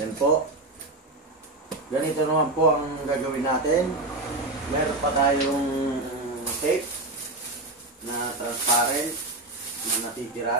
Yan po. Ganito naman po ang gagawin natin. Meron pa tayong tape na transparent na natitira.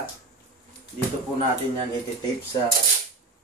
Dito po natin yan iti-tape sa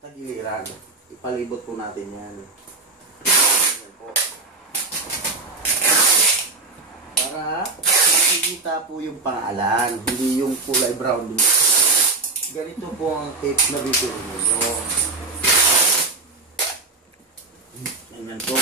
tagiliran. Ipalibot po natin yan. Yan po. Para makikita po yung pangalan, hindi yung kulay brown. Ganito po ang tape na bibili nyo. Yan po.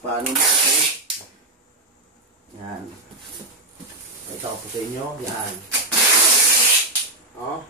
Paano mo ito? Yan. Ito ko po sa inyo. Yan. Oh.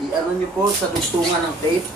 I-ano nyo po sa dugtungan ng tape.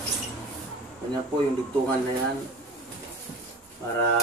Ganyan po yung dugtungan na yan. Para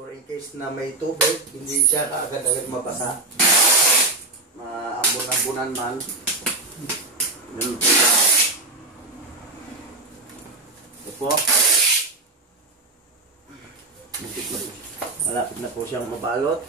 or in case na may tubig, hindi siya kaagad-agad mabasa. Maambon-ambunan man. Ganun po. Ito po. Malapit na po siyang mabalot.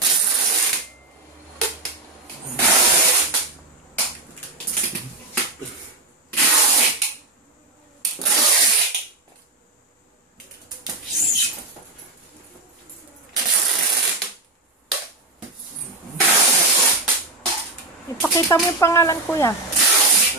Ipakita mo yung pangalan, kuya.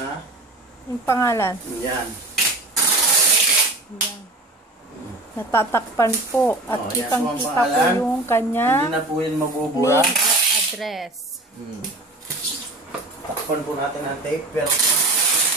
Ha? Yung pangalan. Yan. Yan. Natatakpan po. At yan kitang-kita po po yung kanya Hindi na po yun mabubura. name at address. Takpan po natin ang tape, pero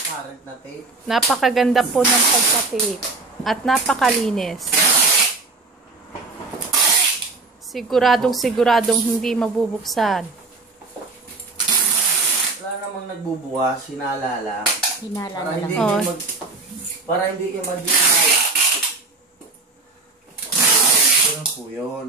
current na tape. Napakaganda po ng pagka-tape. At napakalinis. Siguradong hindi mabubuksan. Wala namang nagbubukas, hinala lang. Hinala Para na hindi lang. kayo para hindi kayo mag-hinala. Ganun po yun.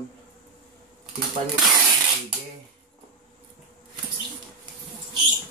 Tipan nyo po. Sige.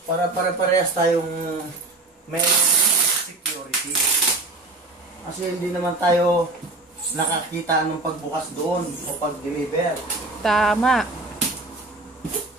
Para parehas tayong may security. Kasi hindi naman tayo nakakita ng pagbukas doon o pag-deliver. Tama.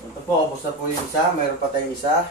Ito po, ubos na po yung isa. Mayroon pa tayong isa.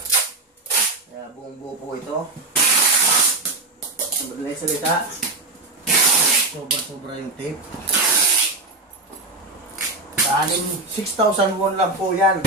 Kaya buong buo po ito. Madalay salita. Sobra-sobra yung tape. Sa 6,000 won lang po yan.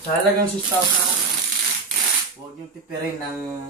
Sa halagang 6,000, huwag nyo tipirin ang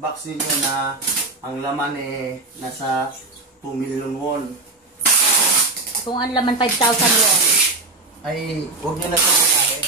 box ninyo na ang laman nasa 2 million won. Kung ang laman 5,000 yun. Ay, huwag nyo na ito pagkain.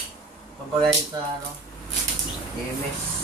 Pabagayin sa MS.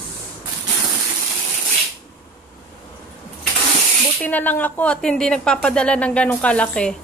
Buti na lang ako at hindi nagpapadala ng ganong kalaki.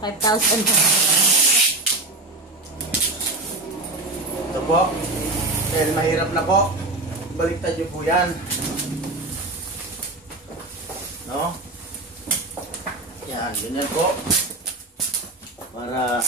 5,000. Ito po. Dahil mahirap na po. Baliktad nyo po yan. No? Yan, ganyan po. Para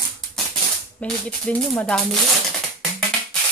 Mahigit din yun, madami yun.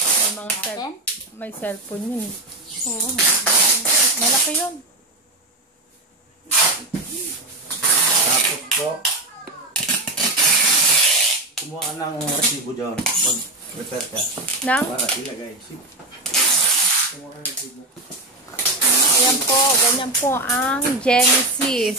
May mga Natin? may cellphone yun. Oo. Malaki yun. tapos po, kumuha ka ng resibo dyan. Mag-prepare ka. Nang? Para ilagay. Kumuha ka ng resibo. Ayan po, ganyan po ang Genesis.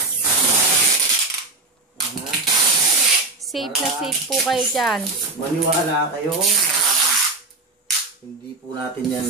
Safe na safe po kayo dyan. Maniwala kayo. Hindi po natin yan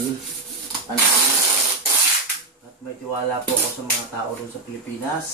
at may tiwala po ako sa mga tao doon sa Pilipinas.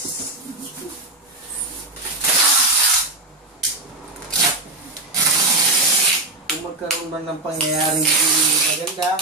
Kung magkaroon man ng pangyayaring hindi maganda,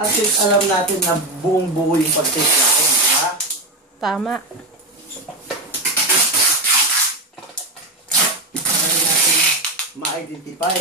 at least alam natin na buong buo yung pag-take natin, di ba? Tama. Kaya natin ma-identify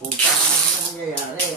kung paano nangyayari.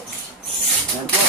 Yan po.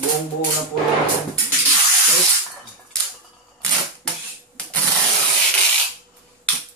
Buong buo na po yung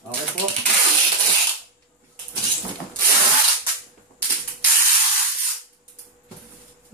okay po.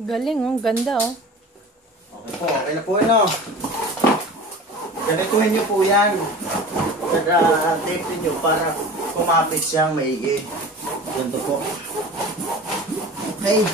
Galing oh, ganda oh. Okay po, okay na po yun o. Ganituhin nyo po yan. Tape nyo para kumapit siyang maigi. Ganito po. Okay.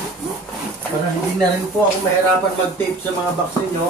Para hindi na rin po ako mahirapan mag-tape sa mga box ninyo.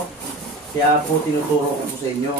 Kaya po tinuturo ko po sa inyo.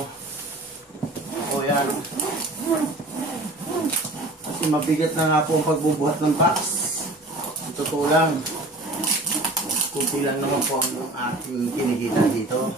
O yan. Kasi mabigat na nga po ang pagbubuhat ng box. Ang totoo lang. Kunti lang naman po ang aking kinikita dito.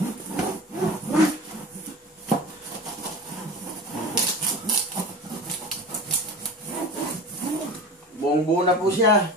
Buong-buo na po siya.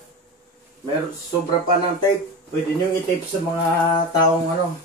Meron sobra pa ng tape. Pwede nyo i-tape sa mga taong ano.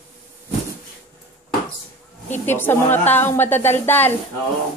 Itip sa mga taong madadaldal. Oo.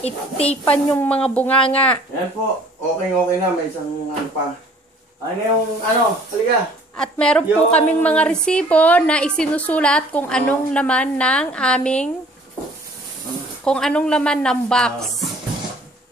Itipan yung mga bunganga. Yan po. Okay na. May isang ano pa. Ano yung ano? Halika. At meron po Yung- kaming mga resibo na isinusulat kung anong laman ng aming box.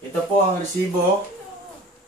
Ito po ang resibo.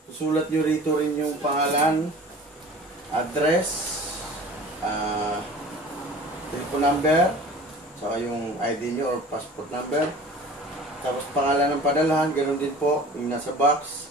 Susulat nyo rito rin yung pangalan, address, telephone number, saka yung ID nyo or passport number. Tapos pangalan ng padalahan, ganoon din po, yung nasa box.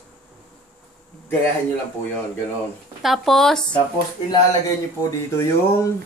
Gayahin nyo lang po yun, ganoon. Tapos, Tapos ilalagay nyo po dito yung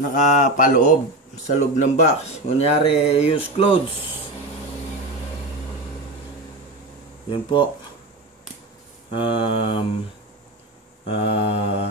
nakapaloob sa loob ng box. Kunyari, use clothes. Yun po.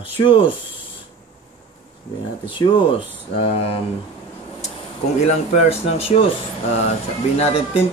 Shoes. Sabihin natin shoes. Kung ilang pairs ng shoes. Sabihin natin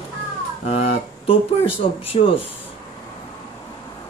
2 pairs of shoes.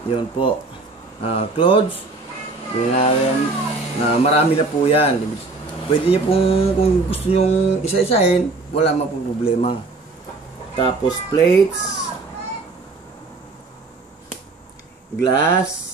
Yun po. Clothes. Sabihin natin marami na po yan. Pwede nyo pong, kung gusto nyo isa-isahin, wala man pong problema. Tapos plates. Glass.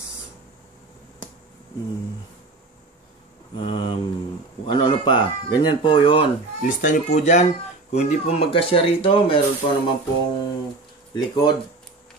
Kung ano-ano pa. Ganyan po yon. Lista nyo po dyan. Kung hindi po magkasya rito, meron po naman pong likod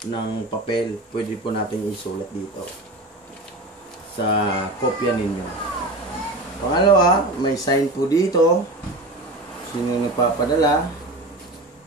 ng papel. Pwede po natin isulat dito sa kopya ninyo. Pangalawa, may sign po dito. Sino nagpapadala.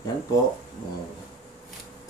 Yan po.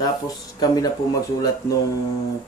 Tapos kami na po magsulat nung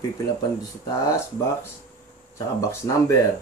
pipilapan dito sa taas, box, saka box number.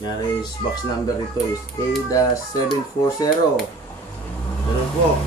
Ngari is box number ito is A-740. Ganun po.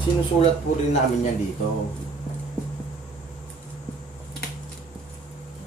Sinusulat po rin namin yan dito.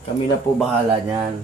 Kami na po bahala niyan.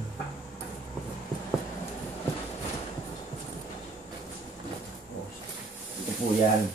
Ito po yan.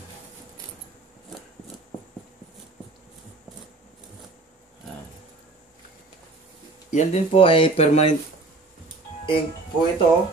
Yan din po ay permanent ink po ito.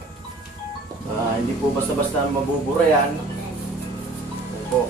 Hindi po basta-basta mabubura yan. Yan po.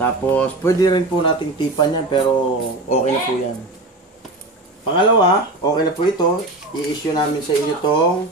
Tapos pwede rin po nating tipan yan pero okay na po yan. Pangalawa, okay na po ito. I-issue namin sa inyo tong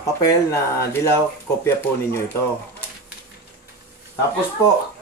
papel na dilaw. Kopya po ninyo ito. Tapos po,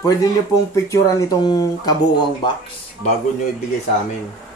pwede nyo pong picturean itong kabuuang box bago nyo ibigay sa amin.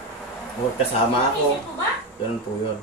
O kasama ako. Ganun po yun.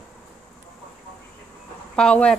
power.